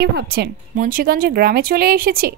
কি ভাবছেন মুন্সিগঞ্জে গ্রামে চলে এসেছি?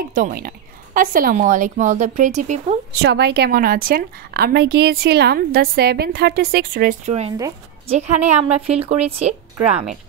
একদমই নয়। আসসালামু আলাইকুম অল দ্য প্রিটি পিপল, সবাই কেমন আছেন? আমরা গিয়েছিলাম দ্য 736 রেস্টুরেন্টে, যেখানে আমরা ফিল করেছি গ্রামের।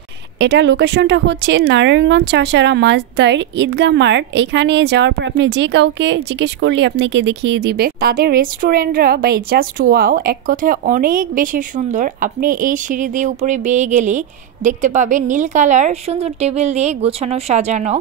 এটা লোকেশনটা হচ্ছে নারায়ণগঞ্জ চাষারা মাছদার ঈদগাহ মার্ট। এখানে যাওয়ার পর আপনি যে কাউকে জিজ্ঞেস করলে আপনাকে দেখিয়ে দিবে তাদের রেস্টুরেন্টরা বাই জাস্ট ওয়াও, এক কথায় অনেক বেশি সুন্দর। আপনি এই সিঁড়ি দিয়ে উপরে বেয়ে গেলেই দেখতে পাবেন নীল কালার সুন্দর টেবিল দিয়ে গোছানো সাজানো,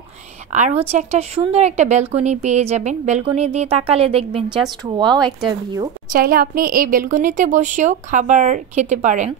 আর হচ্ছে একটা সুন্দর একটা ব্যালকনি পেয়ে যাবেন। ব্যালকনি দিয়ে তাকালে দেখবেন জাস্ট ওয়াও একটা ভিউ। চাইলে আপনি এই ব্যালকনিতে বসেও খাবার খেতে পারেন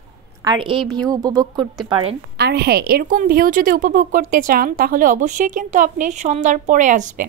আর এই ভিউ উপভোগ করতে পারেন। আর হ্যাঁ, এরকম ভিউ যদি উপভোগ করতে চান তাহলে অবশ্যই কিন্তু আপনি সন্ধ্যার পরে আসবেন,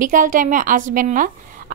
বিকাল টাইমে আসবেন না।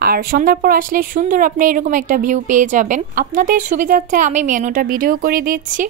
আর সন্ধ্যার পর আসলে সুন্দর আপনি এরকম একটা ভিউ পেয়ে যাবেন। আপনাদের সুবিধার্থে আমি মেনুটা ভিডিও করে দিচ্ছি।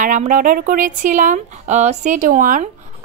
আর আমরা অর্ডার করেছিলাম সেট 1,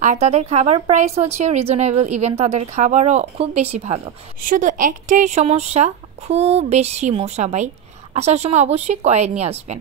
আর তাদের খাবার প্রাইস হচ্ছে রিজনেবল, ইভেন তাদের খাবারও খুব বেশি ভালো। শুধু একটাই সমস্যা, খুব বেশি মশা ভাই। আসার সময় অবশ্যই কয়েন নিয়ে আসবেন।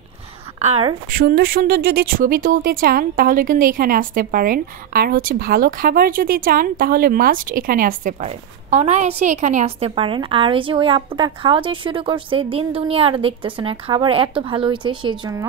আর সুন্দর সুন্দর যদি ছবি তুলতে চান তাহলে কিন্তু এখানে আসতে পারেন। আর হচ্ছে ভালো খাবার যদি চান তাহলে মাস্ট এখানে আসতে পারেন, অনায়াসে এখানে আসতে পারেন। আর ওই যে ওই আপুটা খাওয়া যে শুরু করছে, দিন দুনিয়া আর দেখতেছে না, খাবার এত ভালো হয়েছে সেই জন্য।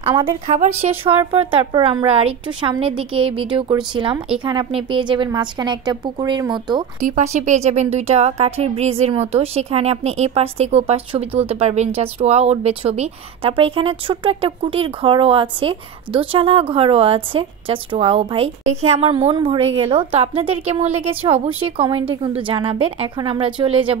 আমাদের খাবার শেষ হওয়ার পর তারপর আমরা আর একটু সামনের দিকে ভিডিও করছিলাম। এখানে আপনি পেয়ে যাবেন মাঝখানে একটা পুকুরের মতো, দুই পাশে পেয়ে যাবেন দুইটা কাঠের ব্রিজের মতো, সেখানে আপনি এ পাশ থেকে ও পাশ ছবি তুলতে পারবেন, জাস্ট ওয়া উঠবে ছবি। তারপর এখানে ছোট্ট একটা কুটির ঘরও আছে, দোচালা ঘরও আছে, জাস্ট ওয়াও ভাই, দেখে আমার মন ভরে গেল। তো আপনাদের কেমন লেগেছে অবশ্যই কমেন্টে কিন্তু জানাবেন। এখন আমরা চলে যাব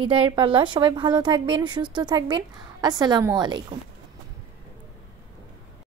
বিদায়ের পাল্লা। সবাই ভালো থাকবেন, সুস্থ থাকবেন। আসসালামু আলাইকুম।